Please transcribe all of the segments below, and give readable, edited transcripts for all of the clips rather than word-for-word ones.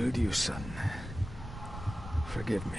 failed you, son. Forgive me.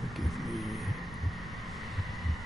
Forgive me.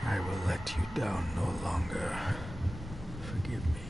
I will let you down no longer. Forgive me.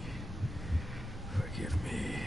Forgive me.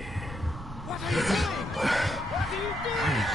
What are you doing? What are you doing?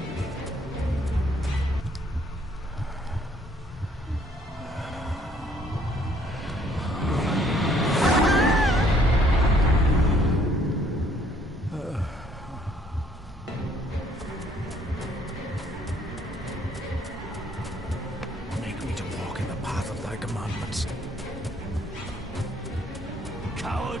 Coward!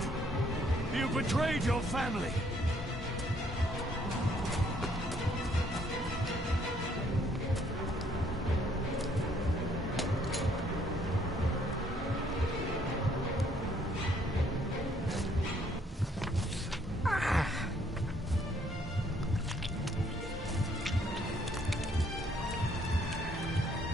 You betrayed your family!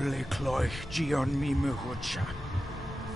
Le cloich gion mi muhucha.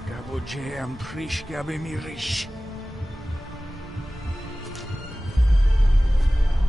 Gaboje am prish gabe mi rish.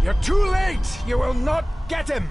You're too late! You will not get him!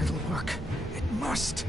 It'll work. It must.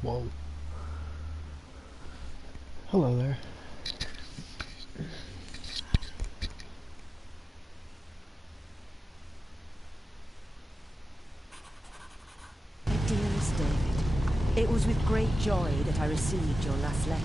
Whoa. Hello there. Dearest David, it was with great joy that I received your last letter.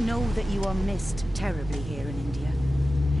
Know that you are missed terribly here in India.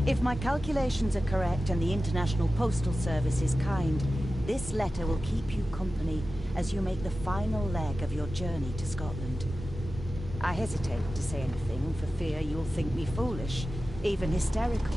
If my calculations are correct and the International Postal Service is kind, this letter will keep you company as you make the final leg of your journey to Scotland. I hesitate to say anything for fear you'll think me foolish, even hysterical.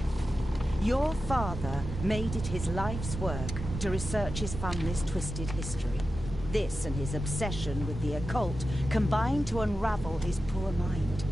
Your father made it his life's work to research his family's twisted history. This and his obsession with the occult combined to unravel his poor mind.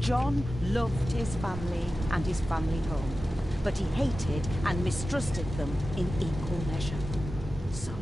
John loved his family and his family home, but he hated and mistrusted them in equal measure. So,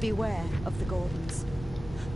beware of the Gordons.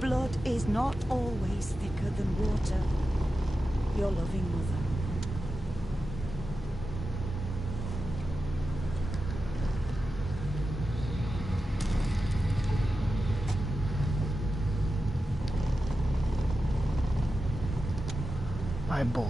Blood is not always thicker than water. Your loving mother. My boy,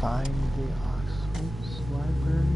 find the Oxford's library.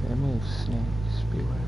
Family of snakes, beware.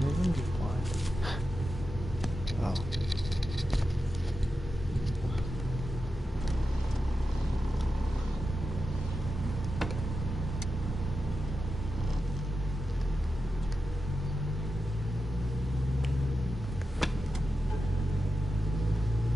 Maybe I'm just blind. Oh.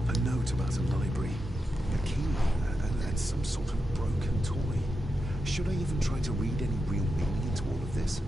A note about a library, a key, and some sort of broken toy. Should I even try to read any real meaning into all of this?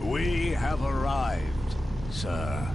We have arrived, sir.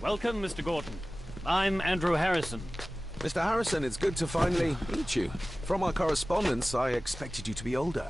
Welcome, Mr. Gordon. I'm Andrew Harrison. Mr. Harrison, it's good to finally meet you. From our correspondence, I expected you to be older.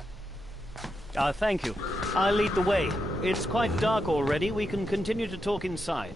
Thank you. I'll lead the way. It's quite dark already. We can continue to talk inside.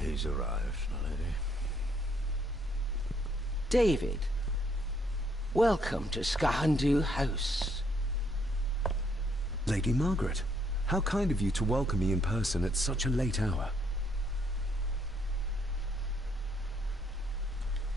He's arrived, my lady. David, welcome to Skahandu House. Lady Margaret, how kind of you to welcome me in person at such a late hour.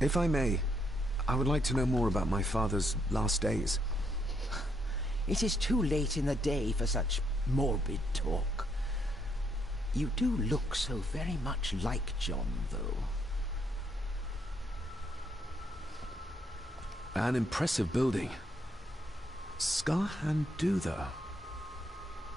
If I may, I would like to know more about my father's last days. It is too late in the day for such morbid talk. You do look so very much like John, though. An impressive building. Skahandutha.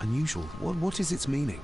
Unusual. What is its meaning?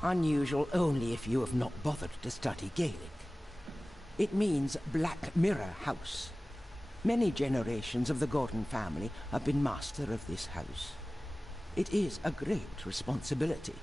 Unusual only if you have not bothered to study Gaelic. It means Black Mirror House. Many generations of the Gordon family have been master of this house. It is a great responsibility.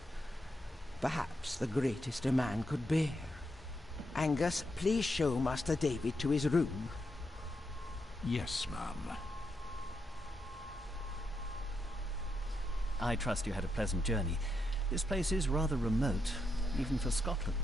Perhaps the greatest a man could bear. Angus, please show Master David to his room. Yes, ma'am. I trust you had a pleasant journey. This place is rather remote, even for Scotland.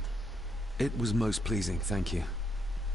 It was most pleasing, thank you.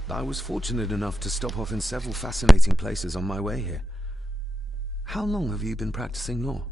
I was fortunate enough to stop off in several fascinating places on my way here. How long have you been practicing law?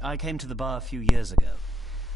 I came to the bar a few years ago.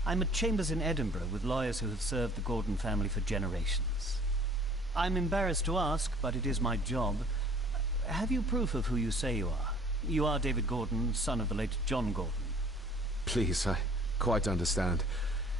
I'm at chambers in Edinburgh with lawyers who have served the Gordon family for generations. I'm embarrassed to ask, but it is my job. Have you proof of who you say you are? You are David Gordon, son of the late John Gordon. Please, I quite understand.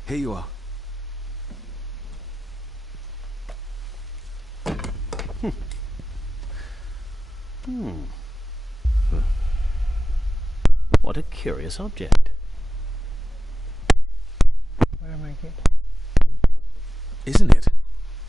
Here you are. What a curious object. Where am I getting? Isn't it?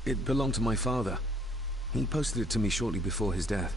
It belonged to my father. He posted it to me shortly before his death.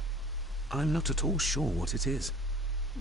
I'm not at all sure what it is.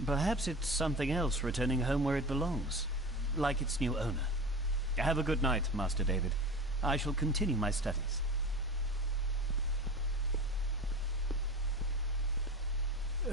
Perhaps it's something else returning home where it belongs, like its new owner. Have a good night, Master David. I shall continue my studies.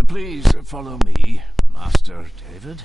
Please follow me, Master David.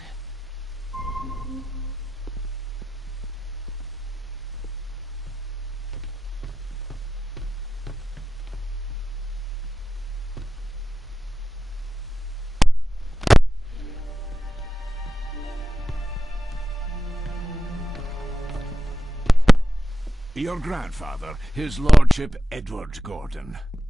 Your grandfather, His Lordship Edward Gordon.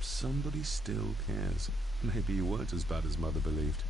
Somebody still cares. Maybe you weren't as bad as Mother believed.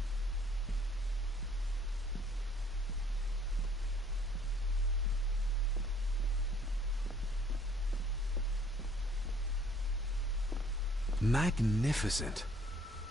Magnificent.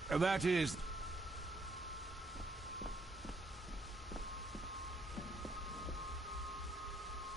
That is...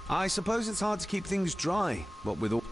I suppose it's hard to keep things dry, what with all...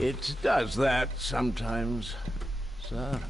It does that sometimes, sir.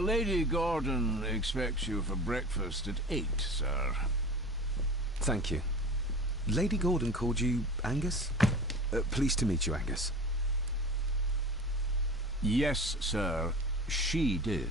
Lady Gordon expects you for breakfast at 8, sir. Thank you. Lady Gordon called you Angus? Pleased to meet you, Angus. Yes, sir. She did.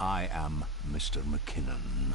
I am Mr. McKinnon.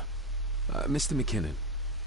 Mr. McKinnon.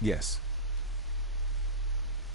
Yes.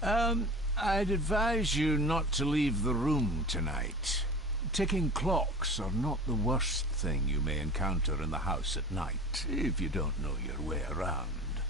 I'd advise you not to leave the room tonight. Ticking clocks are not the worst thing you may encounter in the house at night, if you don't know your way around.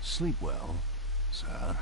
Sleep well, sir.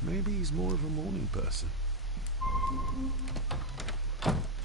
Maybe he's more of a morning person.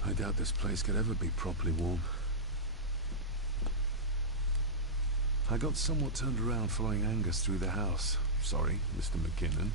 I doubt this place could ever be properly warm. I got somewhat turned around following Angus through the house. Sorry, Mr. McKinnon,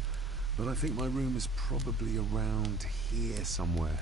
but I think my room is probably around here somewhere.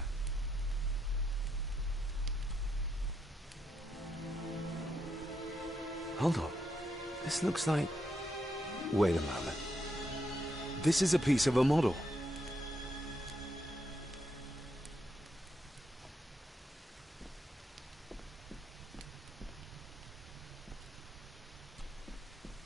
Hold on. This looks like... Wait a moment. This is a piece of a model.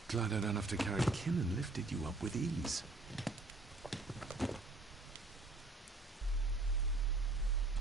Glad I don't have to carry Kinnan lifted you up with ease.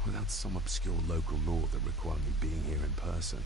Without some obscure local law that required me being here in person,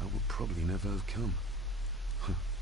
I would probably never have come.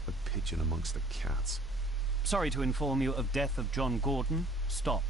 A pigeon amongst the cats. Sorry to inform you of death of John Gordon. Stop.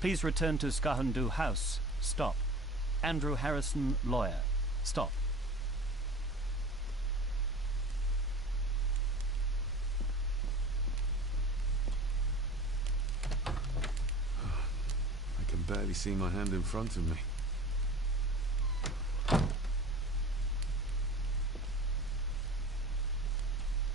Please return to Skahandu House. Stop. Andrew Harrison, lawyer. Stop. I can barely see my hand in front of me.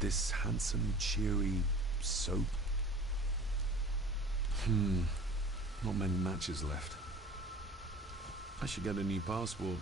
This handsome, cheery soap. Not many matches left. I should get a new passport.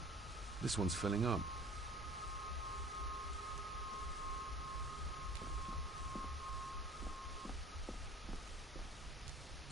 This one's filling up.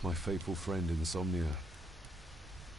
My faithful friend Insomnia.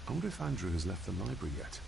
I wonder if Andrew has left the library yet.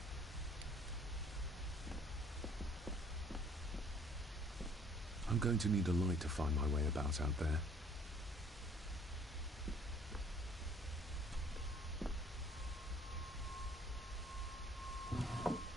I'm going to need a light to find my way about out there.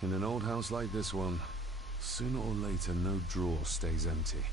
In an old house like this one, sooner or later no drawer stays empty.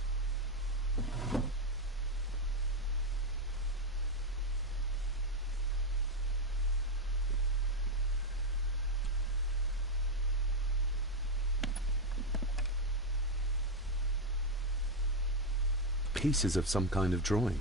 Pieces of some kind of drawing.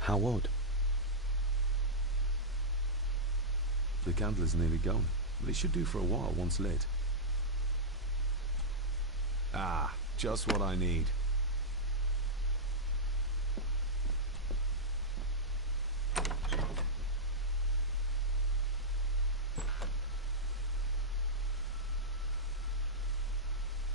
How odd. The candle's nearly gone, but it should do for a while once lit. Ah, just what I need.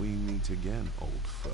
We meet again, old foe.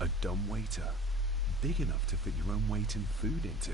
A dumb waiter. Big enough to fit your own weight and food into.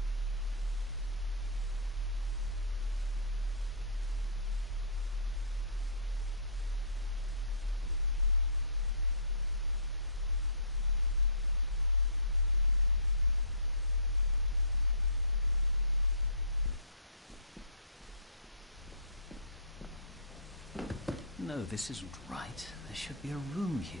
No, this isn't right. There should be a room here.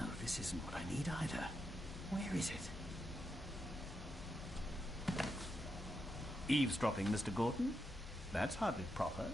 No, this isn't what I need either. Where is it? Eavesdropping, Mr. Gordon? That's hardly proper.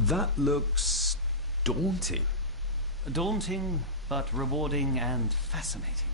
That looks daunting. Daunting, but rewarding and fascinating.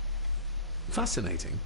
Fascinating?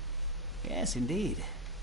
Yes, indeed.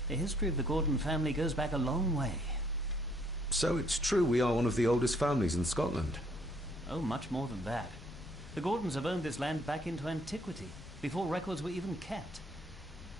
The history of the Gordon family goes back a long way. So it's true we are one of the oldest families in Scotland. Oh, much more than that. The Gordons have owned this land back into antiquity, before records were even kept.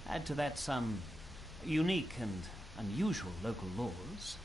Add to that some unique and unusual local laws.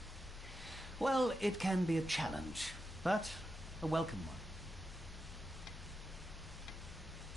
Well, it can be a challenge, but a welcome one.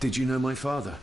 Did you know my father?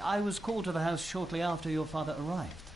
I was called to the house shortly after your father arrived.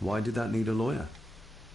Why did that need a lawyer?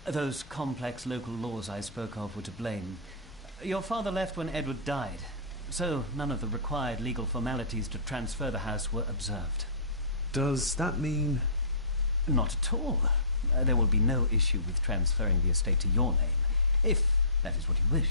Those complex local laws I spoke of were to blame. Your father left when Edward died, so none of the required legal formalities to transfer the house were observed. Does that mean... Not at all. There will be no issue with transferring the estate to your name, if that is what you wish.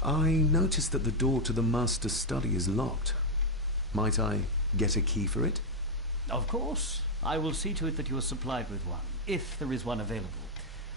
I noticed that the door to the master's study is locked. Might I get a key for it? Of course. I will see to it that you are supplied with one, if there is one available.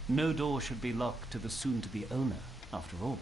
No door should be locked to the soon-to-be owner, after all.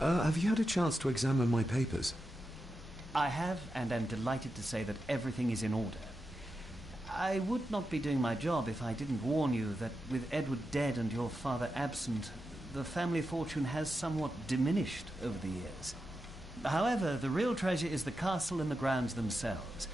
Have you had a chance to examine my papers? I have, and am delighted to say that everything is in order. I would not be doing my job if I didn't warn you that with Edward dead and your father absent, the family fortune has somewhat diminished over the years. However, the real treasure is the castle and the grounds themselves.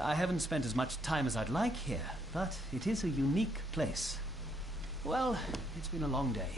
I haven't spent as much time as I'd like here, but it is a unique place. Well, it's been a long day.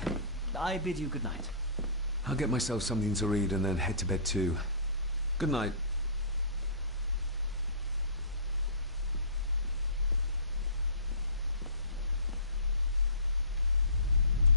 I bid you good night. I'll get myself something to read and then head to bed too. Good night.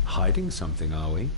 Hiding something, are we?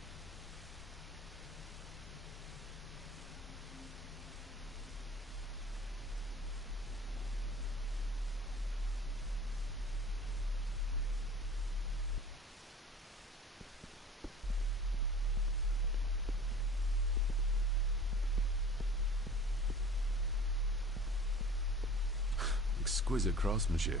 Exquisite craftsmanship.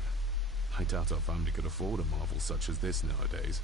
I doubt our family could afford a marvel such as this nowadays.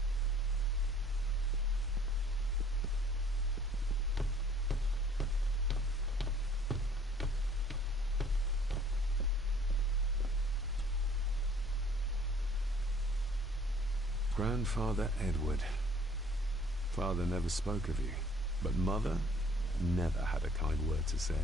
Grandfather Edward. Father never spoke of you, but Mother never had a kind word to say.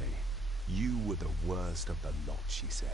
You were the worst of the lot, she said.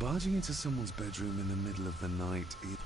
Barging into someone's bedroom in the middle of the night is...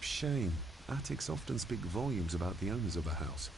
Shame. Attics often speak volumes about the owners of a house.